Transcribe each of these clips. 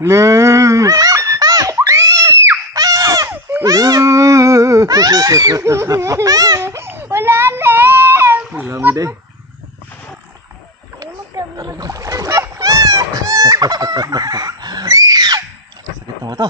Le. Wala lem. Lami deh. Sakit mo to.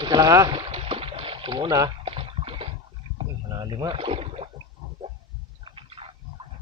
Ika lang ha. Kumuna. Malalim nga.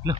Loh.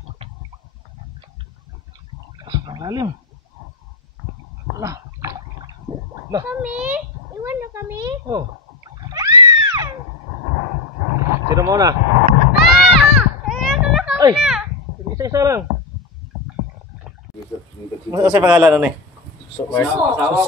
Sobrang lalim. Lah. Lah. Kami? Iwan na kami? Oh. Sino mo na? Ay! Isa-isa lang. Ano sa pangalan na ni?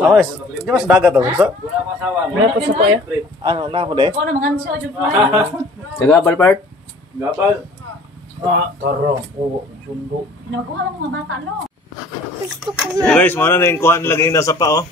Mars. Di ba sa dagat to? Meron po sa pa ya? Ano na po de? Ako na mangansyo jud po. Gabal part. Gabal. Tarong. Oo, sundo. Nakuha lang mga bata no. Gusto ko So guys, mana na yung kuhan lagi na sa pa oh.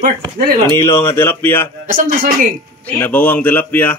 Part, dali lang. Inilo nga tilapia. Asam sa saging. Sinabawang tilapia.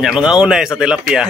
Nya mga unay sa tilapia.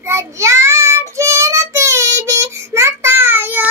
Sadyang Chino TV na tayo.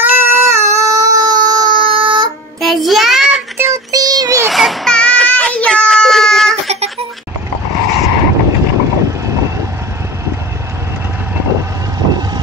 Sadyang TV na tayo.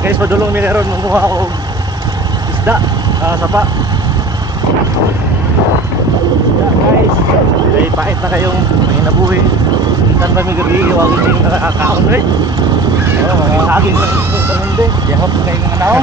Guys, padulong mi karon manguha ako isda sa pa. Isda guys. Dahil pait na kayong may nabuhi. Ikan pa mi gari wagi ning nakakaon rin. Oh, mga saging lang ito sa mundo. Yahop kay mga nao.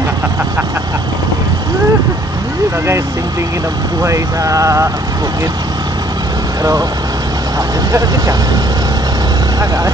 So guys, simpleng ang buhay sa bukid. Pero pero siya. Aga.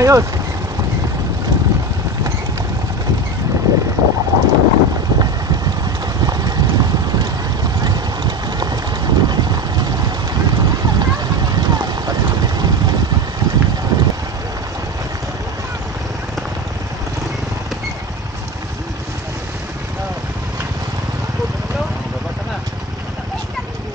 Ayos.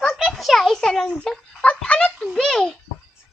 Bakit siya isa lang dyan? Ano to di?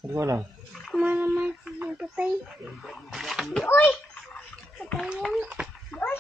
Hindi ko alam. Kumana naman siya patay. Uy! Patay yan. Uy!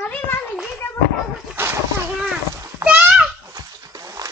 Sabi mami, di na magtago si patay ha. Te!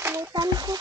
Kalitan ko.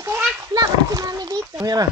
Kaya, lakot si mami dito. Ano yan ah?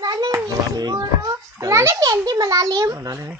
Malalim yan siguro. Malalim yan, di malalim. Malalim eh.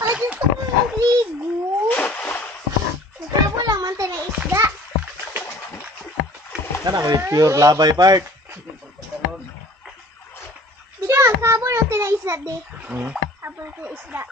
Ay, gusto ko magligo. Nagkabo lang man tayo ng isda. Kana may pure labay part. Di ba, nagkabo lang tayo ng isda, di. Hmm. Habol lang tayo ng isda.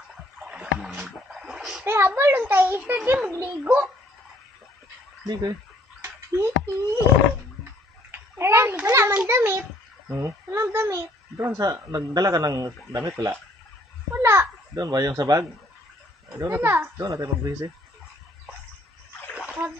Pero habol lang tayo ng isda, di magligo. Hindi ko eh. Wala man damit. Walang damit. Doon sa, nagdala ka ng damit wala? Wala. Doon ba yung sa bag? Doon Wala. na tayo mag-busy. Ano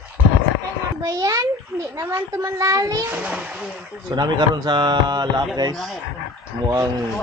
ba yan? Hindi naman tumalalim. So namin karon sa lab guys. Muang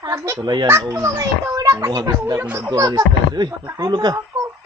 Habit tulayan pa ko mga ito Nanguhag isda kung nagkuhag isda. Uy, natulog ka.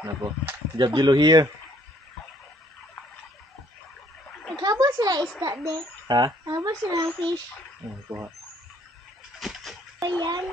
Nako. Jab Jilo here. Naghabol sila isda de. Ha? Naghabol sila ng fish. Kuha. Ayan.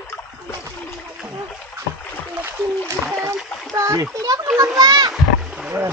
Hindi ako makaba.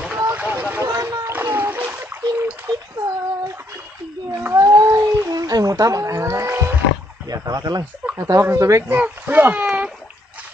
Ay, mo tama. Ay, ano? Ya, tawa ka lang. Tawag ng tubig.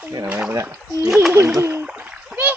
Ya, mga. Hindi,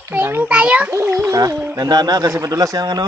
training tayo. Ha? Nandaan na kasi padulas yung ano.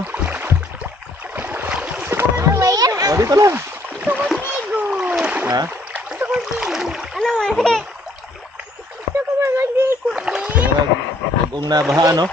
Ano ba yan? Oh, dito lang. Gusto ko sigo. Ha? Gusto ko sigo. Ano nga? Gusto ko mag-sigo din. Bagong na baha, no?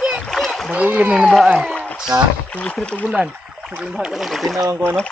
Maguglim na nabaan. Ha? Tumisip ito bulan. Bagong baha ka lang. Tinawang ko, ano?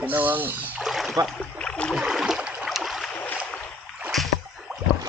Tinawang... Pa.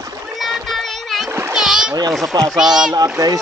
Wala kami ranking. Oh, yung sapa sa laak, guys.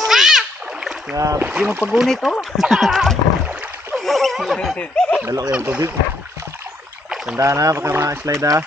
Kaya, Hindi magpagunit oh. dalo kayo ng tubig. Tandaan na, baka ma-slide ha.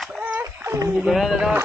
Hindi na daw.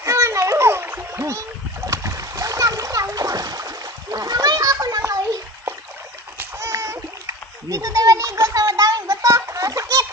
Tama na yun. Mamay ako lang ay. Dito tayo maligo sa madaming bato. Sakit.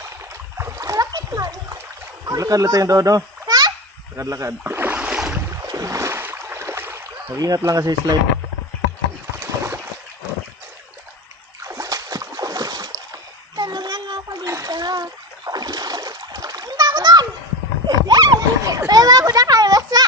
Sakit mo. Maglakad lang tayong dodo. Ha? Lakad-lakad. Mag-ingat lang kasi slide. Tulungan mo ako dito. Punta ako doon. Wala ako nakalasa.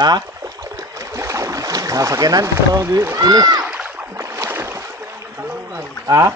Ha? Nasakyanan? Dito ako mag-ilis. Ha?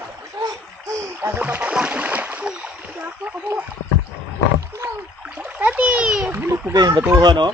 Tati. Hindi po kayong batuhan, oh.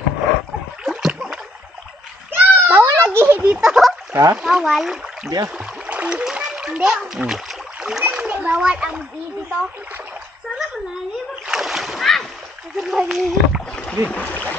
Bawal lagi dito. Ha? Bawal. Hindi ah. Hindi. Hmm. Hindi bawal ang dito. Sana malalim. Ah! Kasi malalim. Hindi.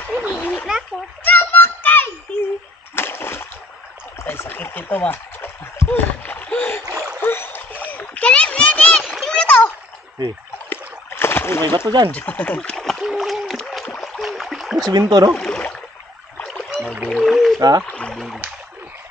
Iniinit na ako. Tamakay! Ay, sakit ito ma. Kalim, ready! Tingnan to! Eh. Eh, may bato dyan. Ang siminto, no? Ha?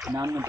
Nanon ng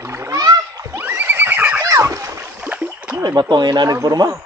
May bato ang inanig purma.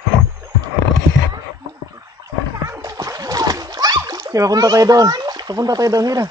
Okay, papunta tayo doon. Papunta tayo doon, Hira.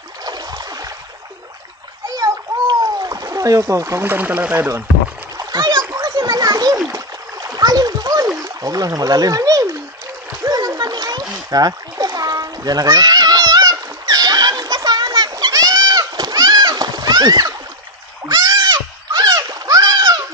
Ayoko! Ayoko, papunta talaga tayo doon. Ayoko kasi malalim. Alim doon. Huwag lang sa malalim. Alim. Dito lang kami ay. Ha? Dito lang. Diyan lang kayo? Wala kami kasama.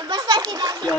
Nabasa si Daddy.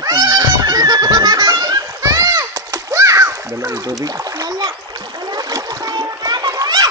Dala yung tubig. Wala. Wala pa tayo makakalawa.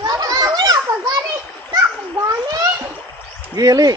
Wala pa gani. Gani. Gili!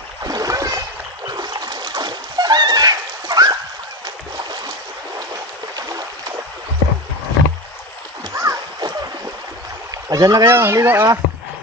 Diyan lang kayo, ligo ah.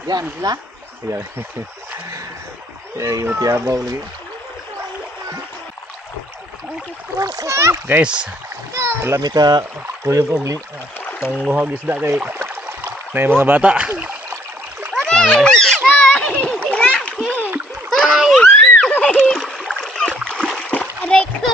Yan sila. Ayan. Eh, yung tiyabaw lagi. Guys, alam ka kuyog og pangluhag isda kay na yung mga bata. Ay. Aray ko.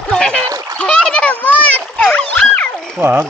Wag.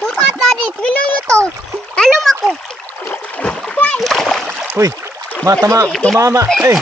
Buka tadi, tingnan mo to. Talong ako. Uy, tumama. Eh,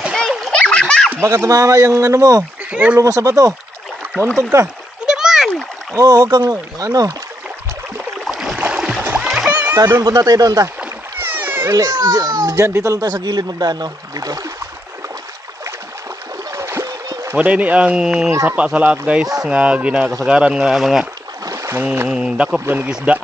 baka tumama yung ano mo, ulo mo sa bato. Mauntog ka. Hindi man. Oo, huwag kang ano. Doon, punta tayo doon, ta. Diyan, dito lang tayo sa gilid magdaan, no? Dito. Wala ini ang sapa sa laak, guys, nga ginakasagaran nga mga dakop nga nagisda.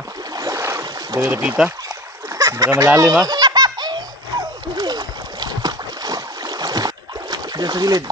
Dito napita. Baka malalim, ha? Diyan sa gilid.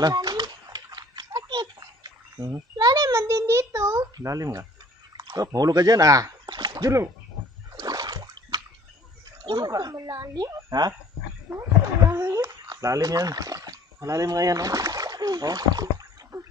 lang. Bakit? Hmm. Lalim man din dito. Lalim nga. Oh, mahulog ka dyan ah. Diyan lang. Yung malalim. Ha? Malalim. Lalim yan. Malalim nga yan oh. Oh.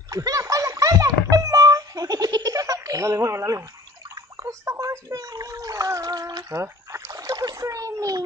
Hala, hala, hala, hala. Malalim nga, malalim. Gusto ko swimming na. Ha? Gusto ko swimming.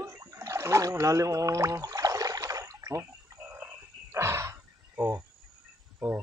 Oo, lalim oh. Oh. Oh. Oh.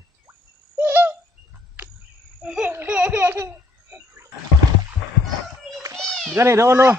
Gani doon oh.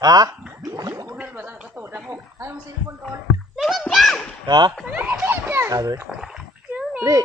Ha? Ha? Sabi. Li.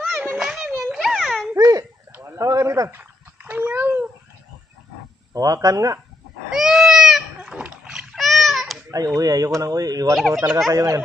Hoy, malalim yan dyan. Li. Hawakan kita. Ayaw. Hawakan nga. Ay, uy, ayoko nang uy. Iwan ko talaga kayo ngayon.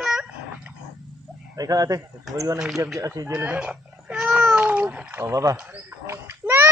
Ay ka ate, iwan ang hijab si Jelly. No. Oh, baba. No.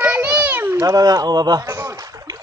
Salim. Baba nga, oh, baba.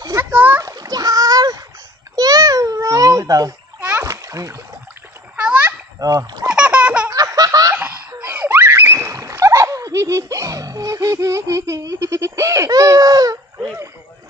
Ako. Yan. Yan. Oh, bitaw. Ha? Ay, Hawak. oh.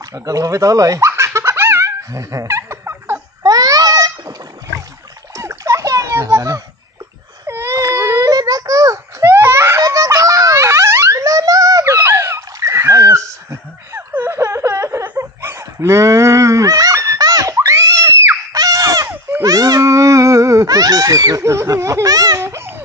Huwag kang mabitaw lo eh. Kaya niya ba? Lunod ako. Lunod ako. Lunod. Ayos. Le.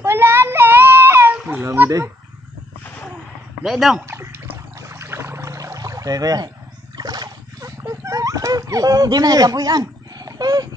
Wala lem. Lami deh. Dek dong. Kaya kuya. Di mana kapuyan.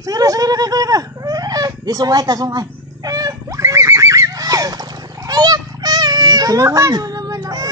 Sige na kay kuya. Di sungay ta sungay. Ayak. Kulawan. Ano naman ako?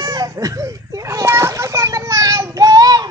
Ayaw ko sa malalim.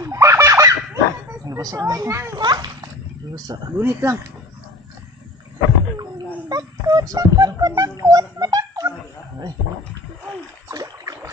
Basa. Lang ba? Basa. Gunit lang. Takot, takot, takot. Ay.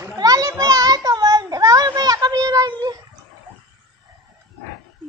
Malalim pa yan ito, man. Bawal pa yan kami yun.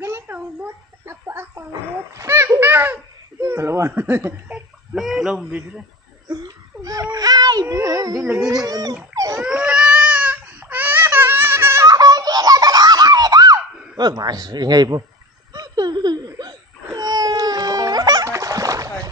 Ganito ang boot. Napo ako ang boot. Kulawan. Long video. Ay! Di lagi di lagi. Wag mas ingay po.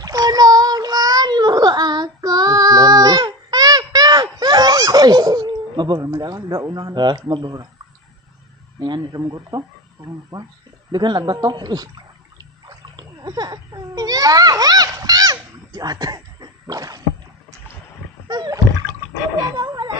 Tulungan mo ako. Ay. Mabor madalan da unahan. Ha? Mabor. Ayan ni ramgot to. Apa? Dengan lag batok. Ih. Di ate. Kaya mo ba?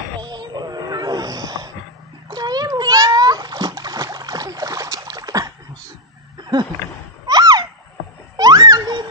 Hindi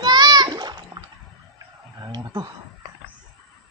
na. Ang bato.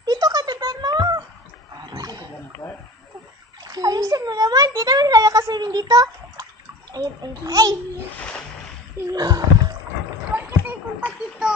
Dito ka mo. Ayusin mo naman. Di naman kaya kaswimming dito. Ayun, ay. Bakit tayo punta dito?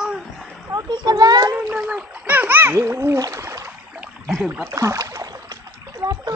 Okay ka lang. Lalo naman. Oo. Di batok. Bato.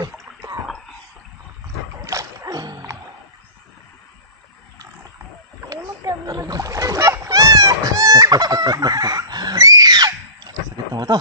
Sakit ng bato.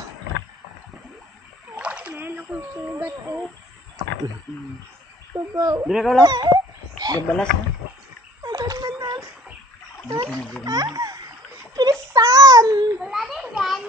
Meron akong sugat eh. Babaw. Dire ka lang. Gabalas na. Agad na. Pilisan! Wala din dyan.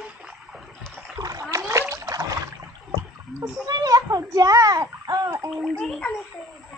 Kasi nali ako dyan. OMG.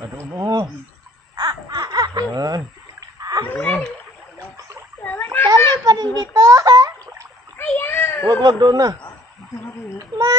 Aduh mo. Yan. Dali pa rin dito. Wag doon na. Ma!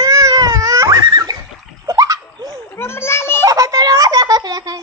Malalim! Tulungan naman!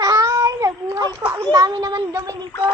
Ay, nabuhay ko. Ang dami naman dumi dito.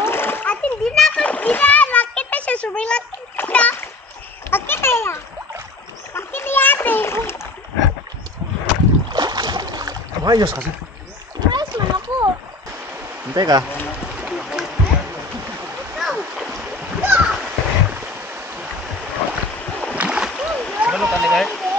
At hindi na ako sila. Bakit na siya? Sumilat ka. Bakit na yan? Bakit na yan? Ayos kasi. Ayos man ako. Hintay ka.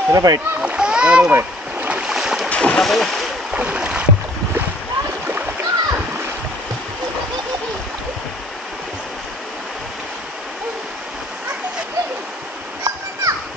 Sino Bert? Sino Bert? Wala kayo.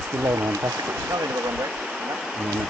Istilaw naman pa. Kami di ba Bombay? Ano?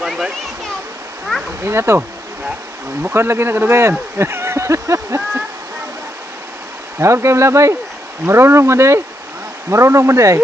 Bombay? Ini to. Bukan lagi nak kadugayan. Naon kayo labay? Marunong man day. Marunong man day.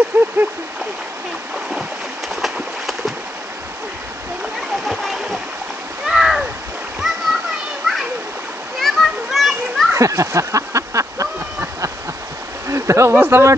Tapos naman.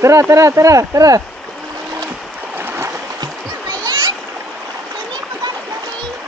Tara, tara, tara, tara.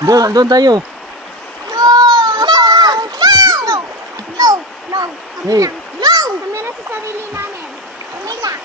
Doon tayo. Hey. No! Kami na sa sarili namin. Kami lang.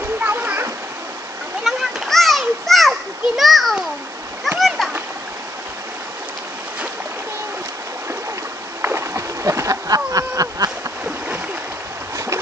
Doon tayo ha? Kami lang ha? Ay! Sus! Ginoo! Naman ba?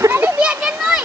Dali, biyan yan, Noy!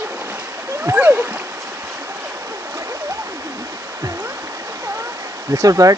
Lisod, Bart.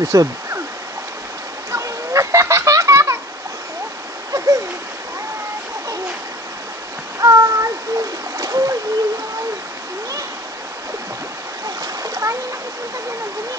Lisod. Paano napupunta dyan ang bumi?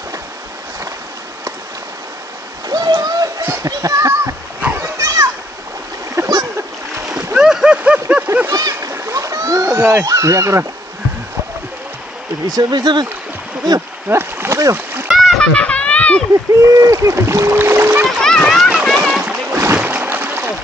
Okay. Iya ko ra. Bisa. Kayo. Ha? Kayo.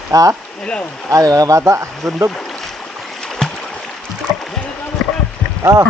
Ha? Hello. Ano mga bata? Sundog. Oh.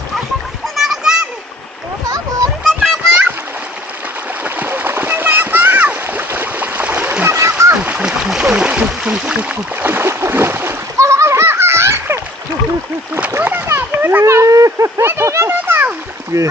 Punta na ka dyan! Punta na ako! Punta na ako! Okay.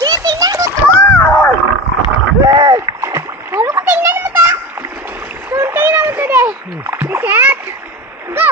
Tingnan mo to! Ano ka tingnan mo to? Tingnan mo to de. Reset. Go!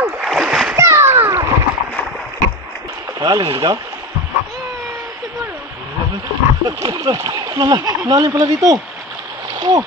Go! Lalim dito? Siguro. Lalim pala dito. Oh.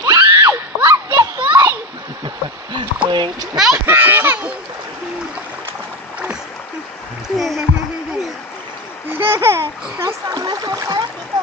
Hey! What's this doing? Thanks. My hand! Mas masarap ito.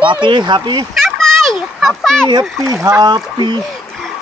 Happy. Hapay! Happy.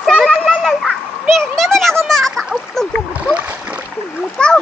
Salalalal! Di mo na ako makakauktog sa buto? Ikaw!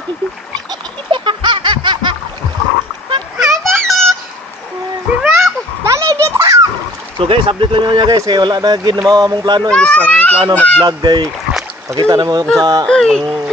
Sarap! Dali dito! So guys, update lang nyo guys. Kaya wala na gin na among plano. Ang plano mag-vlog kay pakita na mo kung sa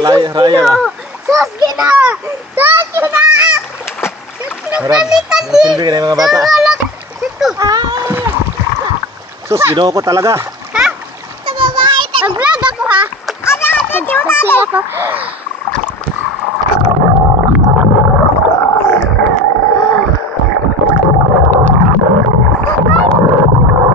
raya na. Sus gina! Sus gina! Marami. Silbi ka na yung mga bata. Ito! Sus, ginawa ko talaga. Ha? Sa babae tayo. Nag-vlog ako ha? Ano? Kasi ako.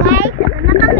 Guys, ano na kami?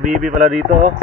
kabibi pala dito. Oh.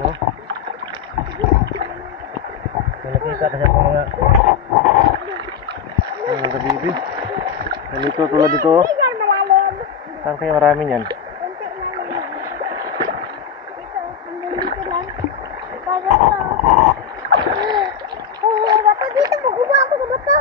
Oh. May nakita kasi ako mga kabibi. Nandito tulad dito. Oh. Yan, malalim. Saan kaya marami niyan? Konti lang yan. Dito, hanggang dito lang. Bago to. Oh, bato dito. Maguba ako sa bato.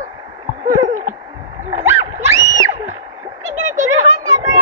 Tigil, bete.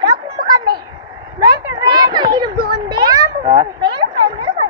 Ako mo kami. Bete, may ilog doon din. Ha? Meron ka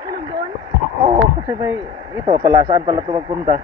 ilog doon. Oo, kasi may ito pala. Saan pala ito magpunta?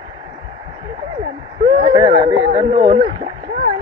Hindi ko alam. Ah, kaya nga, di, nandun. Doon.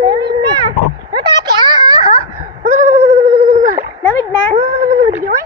Lamig na. Doon ate, lamig na. Yun.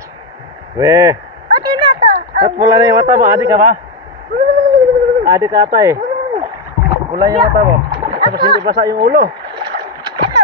Weh, Ate na to. ba't pula na yung mata mo? Adik ka ba? Adik ka ata eh. Pula yung mata mo. Tapos hindi basa yung ulo. Ano?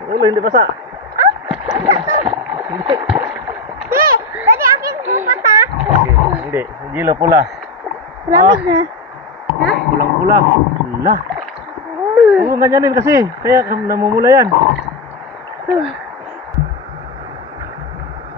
Yung ulo hindi basa. Hindi. Di, tadi akin mata. Hindi, gila pula. Lamig na. Ha? Pulang-pulang. Lah. Huwag mong ganyanin kasi. Kaya namumula yan.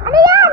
Ano yan?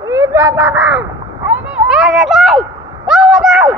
Iba na ka! Erenay! Erenay!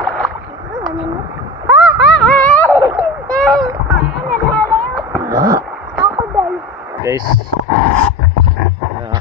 Ako dahil. Guys.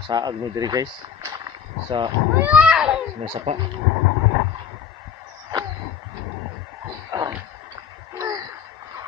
Saag mo diri guys. Sa may sapa.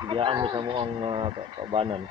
Biyaan mo sa mo ang kabanan.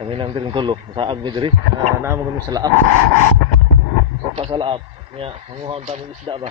Kami nang diring tulo. Saag mo diri. Naamo kami sa laap. Sapa sa laap. Nya manguha unta mo isda ba.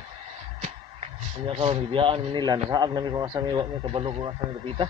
Nya karon biyaan mi nila. Nasaag nami ko nga sa miwa mi kabalo ko nga sa lapita.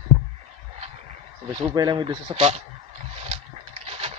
Subay-subay lang mi sa sapa.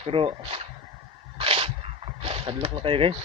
Pero hadlok na tayo guys.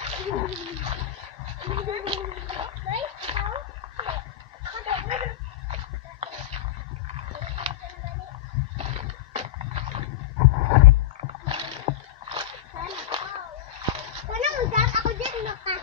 Wala mo dyan, ako dyan maka.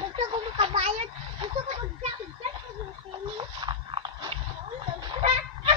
Gusto ko makabayad. Gusto ko mag-jacket dyan.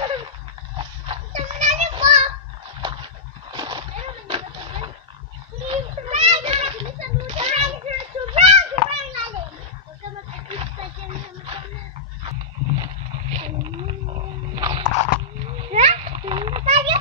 Ito mo namin po. Sobrang lalim. Huwag ka mag-assist pa dyan sa mata na. Ha? Sino na tayo?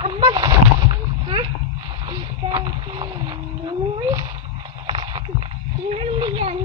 Abad. Ha? Uy. Tingnan mo yan.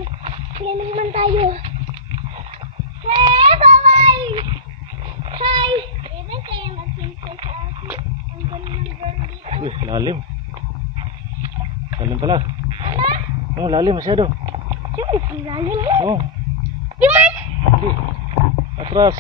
Tingnan naman tayo. Hey, bye-bye! Hi! Iba kaya mag-pinsa sa akin. Ang ganda ng girl dito. Uy, lalim. Lalim pala. Ano? Oh, lalim masyado. Siyempre, ang lalim mo. Oh, Di man! di. Atras.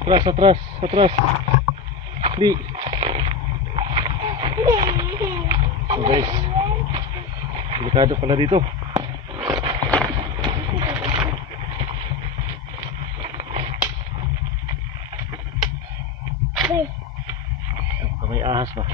Atras, atras, atras. Di. Oh, guys. Delikado pala dito. Wait. May ahas ba?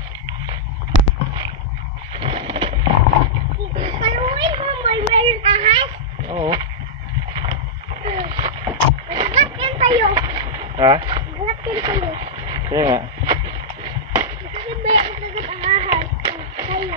Paluin mo, mayroon ahas. Oo. Magat yan tayo. Ha? Magat yan tayo. Kaya nga. Kasi ba yung kagat ang ahas? Tayo.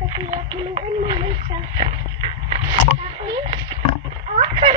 Kasi paluin mo may isa. Akin? Oh. Akin.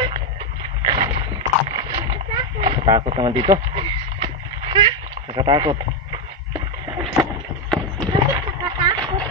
Nakatakot naman dito. Ha? Nakatakot. Bakit nakatakot?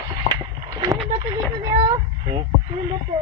Ano ba ito dito, Leo? Hmm? Ano ba ito?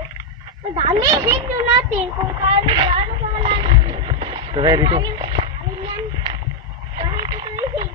Madami. Tignan natin kung gaano kamalalim. Ito tayo dito. Ayun yan. Bakit ito tuloy?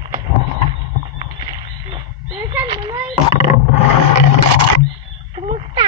Minsan, Bunoy. Kumusta?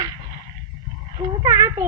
Kumusta, ate?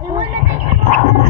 Iwan na tayo sa mga.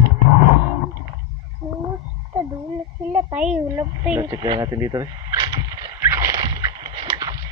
Kumusta? Doon na sila tayo. Lapin. Check lang natin dito.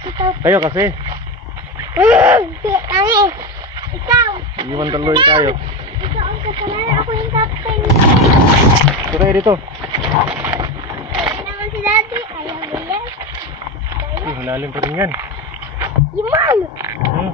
Ito. Kayo kasi. Kami. Ikaw. Iwan taloy tayo. Ikaw ang kasalanan. Ako yung captain. Ito tayo dito. Kaya naman si Daddy. Ayaw mo yan. Malalim pa rin yan. Iman! Hmm.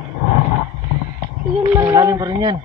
Yun Ang lalim pa rin yan.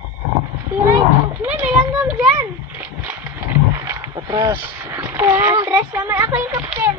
May langgam dyan. Atras. Atras naman ako yung kapten.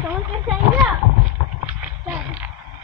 Tungkol ka sa inyo.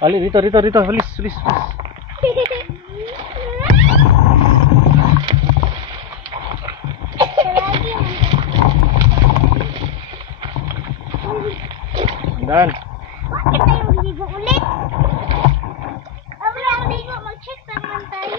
Ali, dito. Bilis. Dan. Bakit tayo ligo ulit? Wala akong ligo. Mag-check pa naman tayo.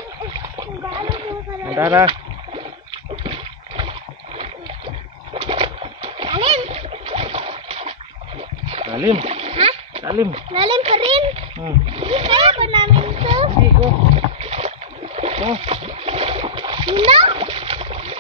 Kung gaano po kalaki. Dana. Alin? Lalim. Ha? Lalim. Lalim pa rin? Hindi kaya ba namin ito? Hindi ko. Oh, No?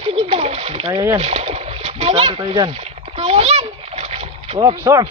Sige daw. hindi kaya yan. Bisado tayo dyan. Kaya yan. Sorb.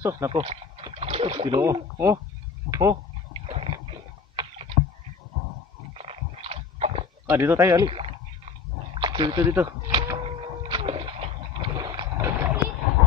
Sus, nako. Ginoo. Dito tayo, Ali. Dito.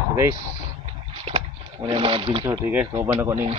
So guys, muna yung mga adventure tayo guys. Kauban ako ning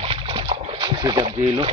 Sigab Jelo.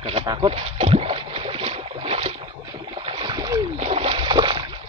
Kakatakot.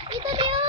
Ito tayo.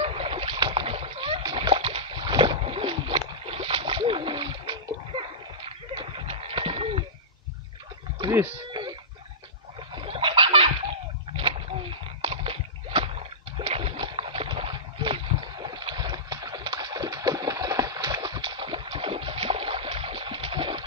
Please.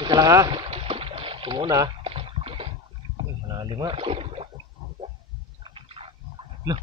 Ika lang ha. Kumuna. Malalim nga. Loh.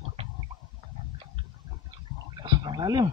Sobrang lalim.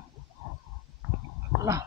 Lah.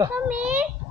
Kami?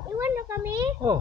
Iwan na kami? Oh.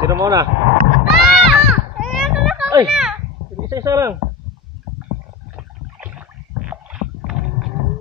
Sino mo na? Nandito na kami Ay! na. Isa-isa lang.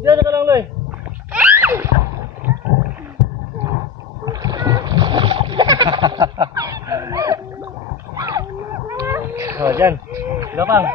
Diyan ka lang, Loy. Oh, dyan. Sino pang?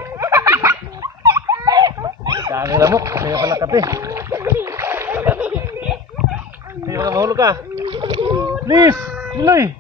Dami lamok. Sa'yo ka nakati. Sa'yo ka mahulog ka. Please! Loy!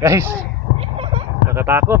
Guys, nakatakot.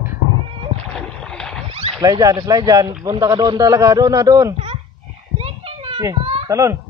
Slide dyan. Punta ka doon talaga. Doon. Okay, talon.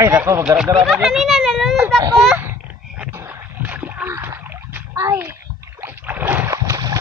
Ay, nako, magdara-dara na dyan. Kanina nalunod ako. Ay.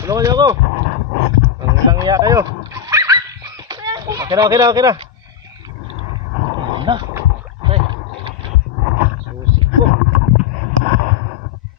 Tulungan niyo ako. Ang ilang iya kayo. Okay na. Ay. Susik ko.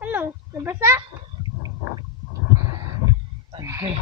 Ano? Nabasa? Okay.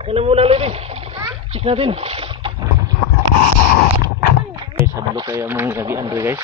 Okay na muna, Levi. Check natin. Guys, hadlo kayo mong gagian doon, guys.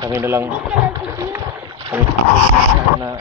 Kami na lang na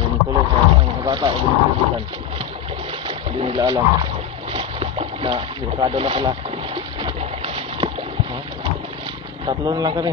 yung tulog ang bata o binibigyan. Hindi nila alam na delikado na pala. Tatlo na lang kami.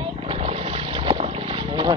Ano ba?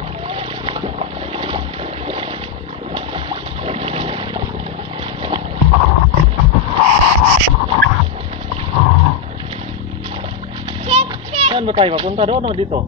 Check. Saan ba tayo? Mapunta doon o dito?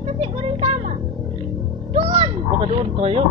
Ito siguro yung tama. Doon! Baka doon tayo.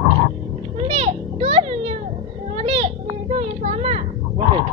Hindi. Doon yung mali. Dito yung tama. Bakit?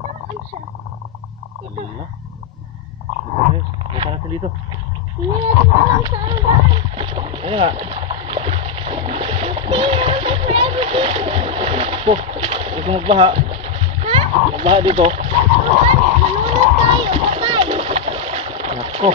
Saan siya? Ito. Wala. Dito guys. Dito natin dito. Hindi natin alam saan ang daan. Ayan nga. Hindi naman tayo forever dito. Nakpo. Gusto magbaha. Ha? Magbaha dito. Manunod tayo. Patay. Nakpo.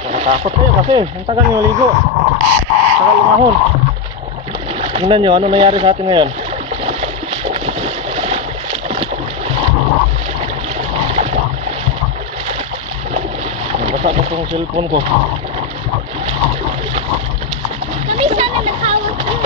Nakatakot kayo kasi. Ang tagal nyo maligo. Tagal lumahon. Tingnan nyo. Ano nangyari sa atin ngayon? Basa pa itong cellphone ko. Kami sana naghawak yun.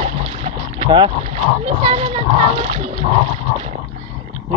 Ha? Kami sana naghawak yun.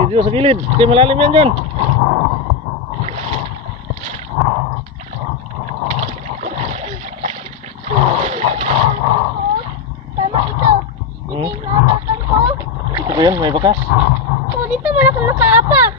Dito sa gilid. Hindi malalim yan dyan. Tama ito. Hmm? Hindi naapakan ko. Ito ba yun? May bakas? Oh, dito wala kang nakaapak.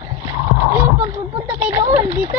Yung pagpupunta kayo doon, dito,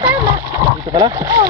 tama. Dito pala? Oh.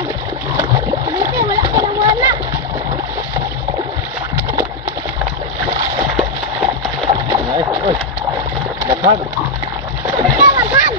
Dito, wala ka nang wala. Nice. Uy. Daghag. Wala, waghan.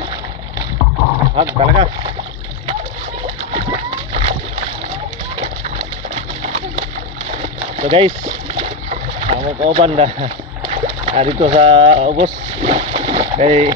Daghag talaga. So guys, ang kauban na dito sa ubos kay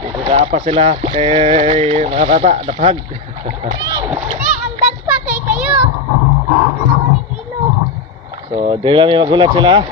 dito kaapa sila kay mga bata daphag. Hindi, ang dagpa kay kayo. Dalawa ng kilo. So dili lang may magulat sila.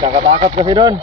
Kakatakot kasi doon.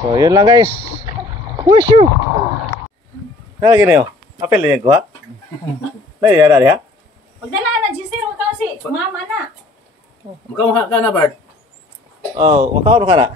So yun lang guys. Wish you. Lagi na yun. Apel na yan ko ha. Lagi na ha. Pagdala na, Gisir, huwag ka si mama na. Magkamukha ka na, Bart. Oh, makaon ka na.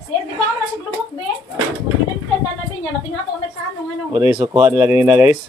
Sir, di ba ako na siya glubok, Ben? Magkilim ka na nabi niya, matingato ulit sa anong. Wala yung sukuha nila ganina guys.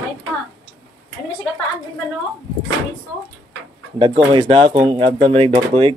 May pa. Ano na siya kataan din ba, no? Piso. Dagko may isda kung abdan manig dok tuig.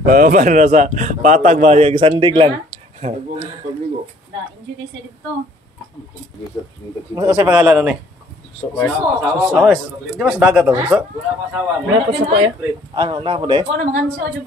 Paano na sa patag ba yung sandig lang. Da, enjoy kayo sa dito. Ano sa pangalan ano eh? Suso. Di ba sa dagat to? So, Wala po sa kuya. ano na po de? Ako na mga ansyo, Jug.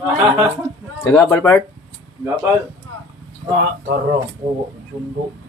Tagabal, Bart.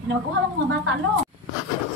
Nagkuha lang mga bata, no?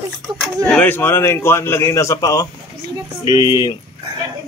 Gusto ko So guys, mana na yung kuha nila ganina sa pa oh. Ibig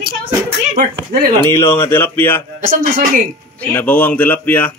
ka mo sa bibig. Bart, dali ba? Inilo nga tilapia, Asan sa saging? sinabawang tilapia.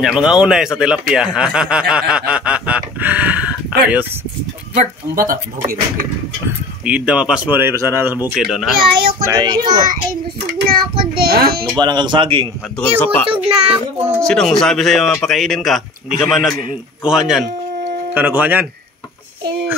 Nya mga unay sa tilapia. Ayos. Bart, ang bata. Bukid. Ida mapas mo dahil basta na sa bukid doon ha. ayoko na Nay, makain. Busog na ako din. nuba lang kang saging, adtukan sa pa. Busog na ako. Sinong sabi sa'yo nga pakainin ka? Hindi ka man nagkuha niyan. Ka nagkuha niyan? Hindi.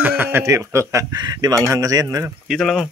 Di pala. Di manghang kasi yan. Ano? Dito lang.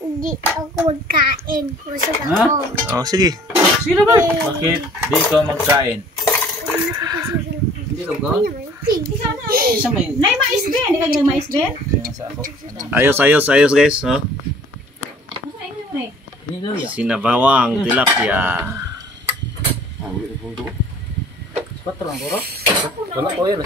Hindi ako magkain. Busog ako. Oh, sige. Sino ba? Bakit? Di ka magkain. Hindi ka ba? Isa may... Nay, mais, Ben. Hindi ka ginang mais, Ben? Ayos guys. Oh. Ano sa inyo, Nay? Hindi ya. Sinabawang tilapia. Patro ang kuro? Wala ko yan.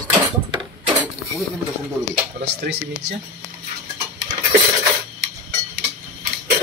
Alas 3:30.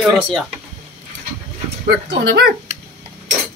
Oras ya. Bert, kau na Bert.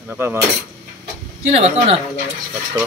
Ano pa mga? Sino ba kau na? Patro.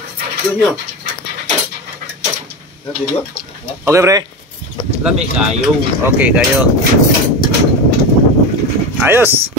Okay pre. Lami kayo. Okay kayo. Ayos.